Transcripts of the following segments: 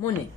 Morning.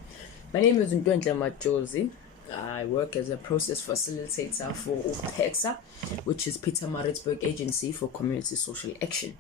My name is Ntwenhle Majozi. I work as a process facilitator for PACSA, which is Pietermaritzburg Agency for Community Social Action.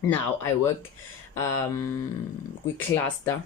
Now, I work with cluster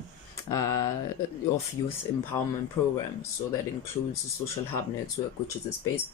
of youth empowerment programs. So that includes the Social Hub Network, which is a space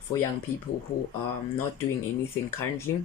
for young people who are not doing anything currently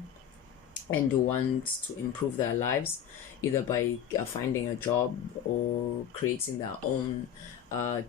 and who want to improve their lives, either by finding a job or creating their own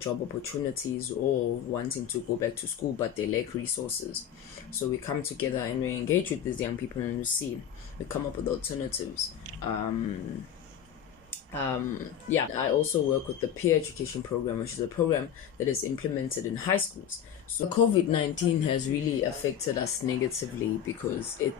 job opportunities, or wanting to go back to school but they lack resources. So we come together and we engage with these young people and we come up with alternatives. I also work with the peer education program, which is a program that is implemented in high schools. So COVID-19 has really affected us negatively because we're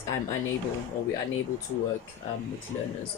unable to work with learners,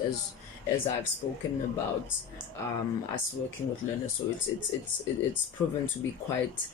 as I've spoken about us working with learners. So it's proven to be quite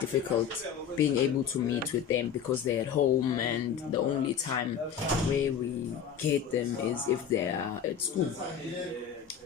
difficult being able to meet with them because they're at home, and the only time where we get them is if they are at school.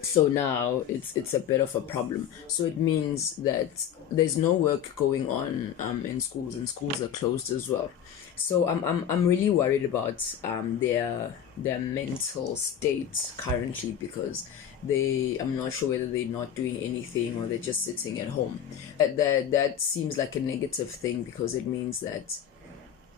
So now it's a bit of a problem. So it means that there's no work going on in schools, and schools are closed as well. So I'm really worried about their mental state currently, because I'm not sure whether they're not doing anything or they're just sitting at home. That seems like a negative thing, because it means that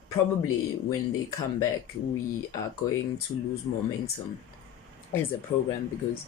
probably when they come back we are going to lose momentum as a program, because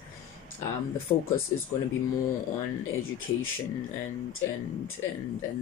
the focus is going to be more on education and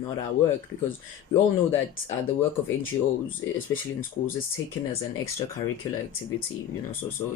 not our work, because we all know that the work of NGOs, especially in schools, is taken as an extracurricular activity. So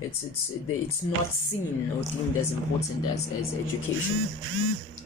it's not seen or deemed as important as education.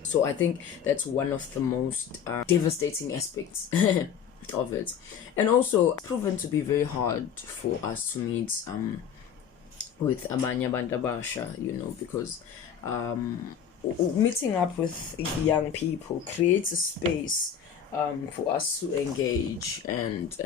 So I think that's one of the most devastating aspects of it, and also it's proven to be very hard for us to meet with abanye abantu abasha, because meeting up with young people creates a space for us to engage and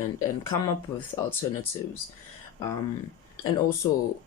come up with alternatives, and also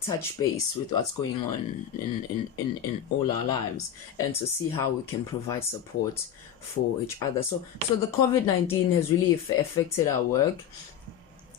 touch base with what's going on in all our lives, and to see how we can provide support for each other. So the COVID-19 has really affected our work.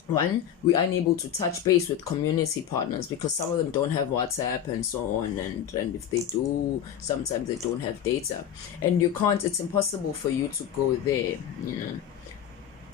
One, we are unable to touch base with community partners because some of them don't have WhatsApp and so on, and if they do, sometimes they don't have data, and it's impossible for you to go there,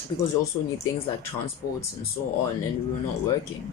because you also need things like transports and so on, and we were not working.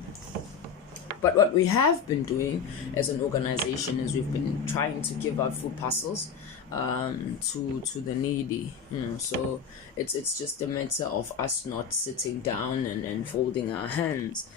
But what we have been doing as an organization is we've been trying to give out food parcels to the needy. So it's just a matter of us not sitting down and folding our hands,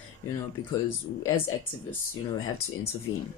because as activists, we have to intervene.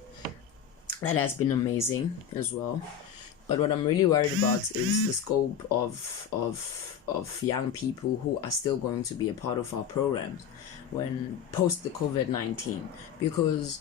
That has been amazing as well. But what I'm really worried about is the scope of young people who are still going to be a part of our programs when post the COVID-19, because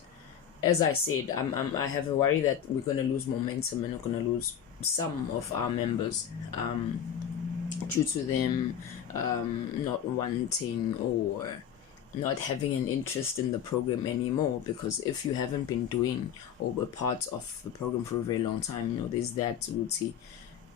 as I said, I have a worry that we're going to lose momentum and we're going to lose some of our members due to them not wanting or not having an interest in the program anymore. Because if you haven't been doing or were part of the program for a very long time, there's that routine,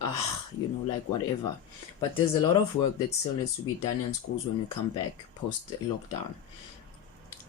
like whatever. But there's a lot of work that still needs to be done in schools when we come back post lockdown.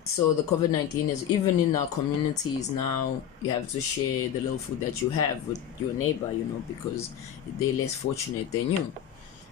So the COVID-19 is even in our communities now. You have to share the little food that you have with your neighbor, because they're less fortunate than you.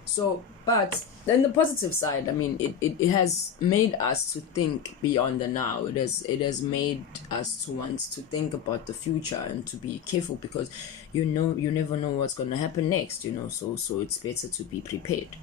So, but then the positive side, it has made us to think beyond the now. It has made us to want to think about the future and to be careful, because you never know what's going to happen next. So it's better to be prepared.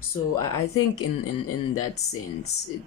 So I think in that sense, it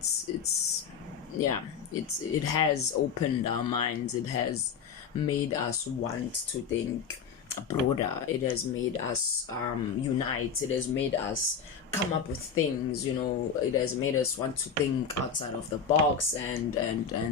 has opened our minds. It has made us want to think broader. It has made us unite. It has made us come up with things. It has made us want to think outside of the box and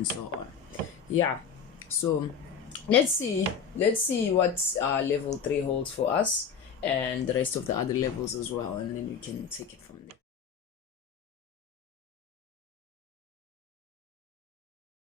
so on. So let's see what level 3 holds for us, and the rest of the other levels as well, and then we can take it from there.